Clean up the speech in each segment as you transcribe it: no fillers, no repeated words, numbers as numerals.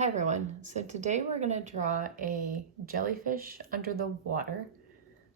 Hi everyone. So today we're going to draw a jellyfish under the water.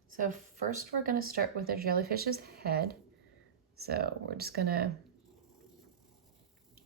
So first we're going to start with a jellyfish's head. So we're just going to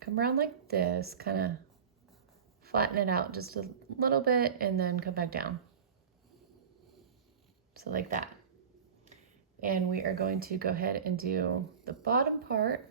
come around like this, kind of flatten it out just a little bit and then come back down. So like that. And we are going to go ahead and do the bottom part,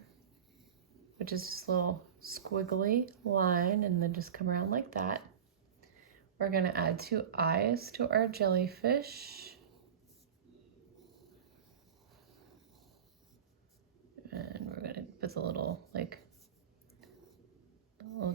which is this little squiggly line, and then just come around like that. We're going to add 2 eyes to our jellyfish. And we're going to put a little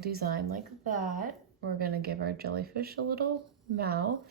design like that. We're going to give our jellyfish a little mouth.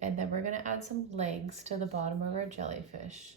And then we're going to add some legs to the bottom of our jellyfish.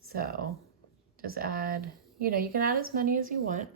So just add, you can add as many as you want.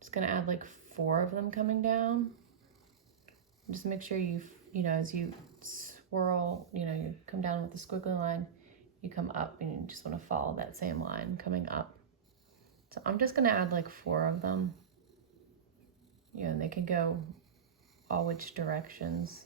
Just going to add like 4 of them coming down. Just make sure as you swirl, you come down with the squiggly line, you come up and you just want to follow that same line coming up. So I'm just going to add like 4 of them. And they can go all which directions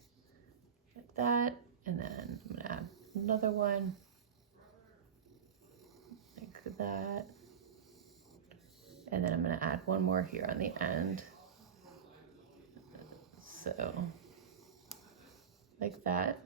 like that. And then I'm going to add another one like that. And then I'm going to add one more here on the end. So like that.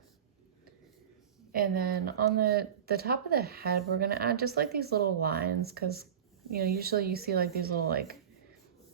And then on the top of the head, we're going to add just like these little lines because, usually you see like these little I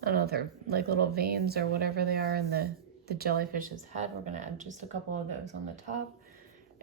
don't know if they're like little veins or whatever they are in the jellyfish's head. We're going to add just a couple of those on the top.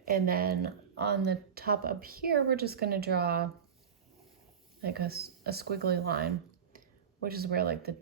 And then on the top up here, we're just going to draw like a squiggly line, which is where like the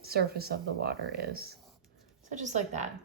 surface of the water is. So just like that.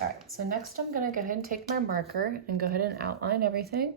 All right, so next I'm going to go ahead and take my marker and go ahead and outline everything.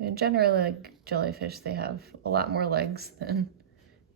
And generally, like jellyfish, they have a lot more legs than,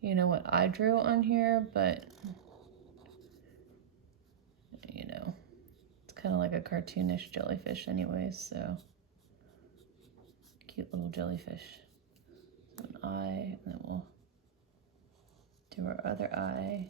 what I drew on here, but, it's kind of like a cartoonish jellyfish anyways, so cute little jellyfish. An eye, and then we'll do our other eye.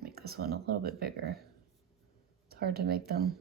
Make this one a little bit bigger. It's hard to make them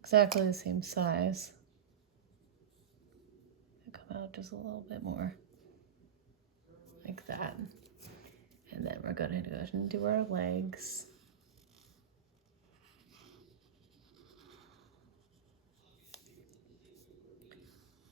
exactly the same size. Come out just a little bit more like that. And then we're going to go ahead and do our legs.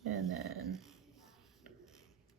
And then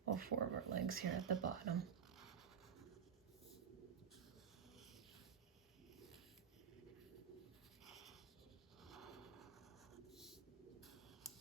all 4 of our legs here at the bottom.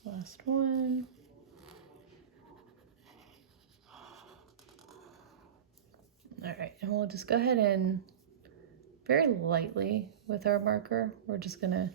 Last one. All right, and we'll just go ahead and very lightly with our marker, we're just gonna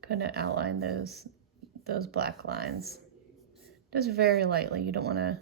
kind of outline those black lines. Just very lightly. You don't want to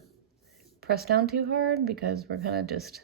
press down too hard because we're kind of just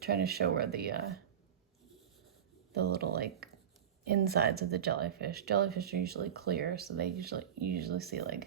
trying to show where the little insides of the jellyfish. Jellyfish are usually clear, so they usually see you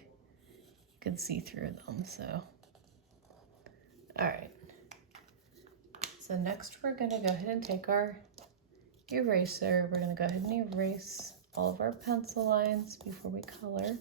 can see through them. So, all right. So next we're gonna go ahead and take our eraser. We're gonna go ahead and erase all of our pencil lines before we color.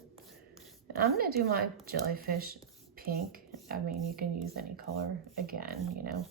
And I'm gonna do my jellyfish pink. I mean, you can use any color again,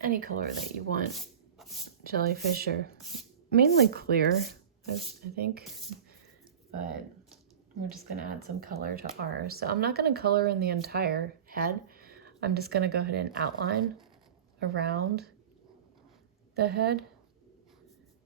any color that you want. Jellyfish are mainly clear, I think, but we're just gonna add some color to ours. So I'm not gonna color in the entire head. I'm just gonna go ahead and outline around the head.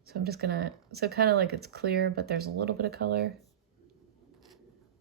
So I'm just gonna, so kind of like it's clear, but there's a little bit of color.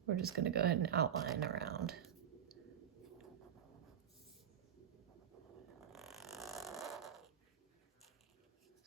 We're just gonna go ahead and outline around.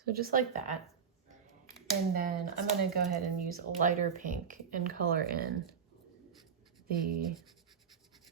So just like that. And then I'm gonna go ahead and use a lighter pink and color in the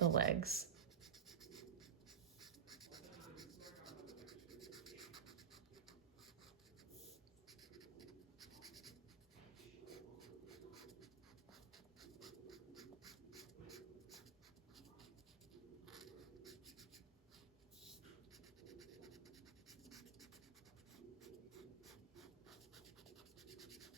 legs.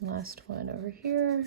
Last one over here.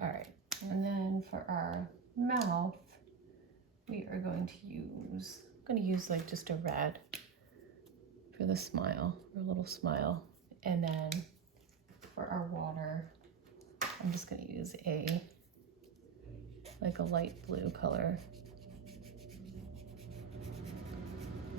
All right, and then for our mouth, we are going to use, I'm going to use like just a red for the smile, or a little smile. And then for our water, I'm just going to use like a light blue color.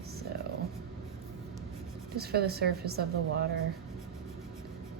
So just for the surface of the water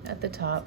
at the top,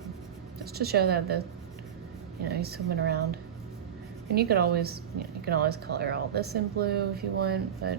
just to show that he's swimming around. And you could always, you can always color all this in blue if you want, but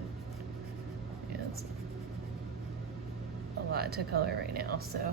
it's a lot to color right now. So,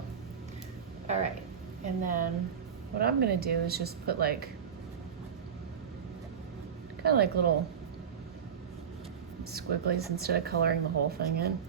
all right. And then what I'm gonna do is just put like, kind of like little squigglies instead of coloring the whole thing in,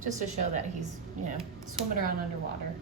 just to show that he's, swimming around underwater.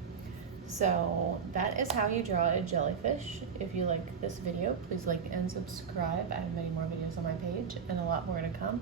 So that is how you draw a jellyfish. If you like this video, please like and subscribe. I have many more videos on my page and a lot more to come.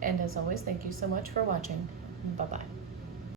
And as always, thank you so much for watching. Bye-bye.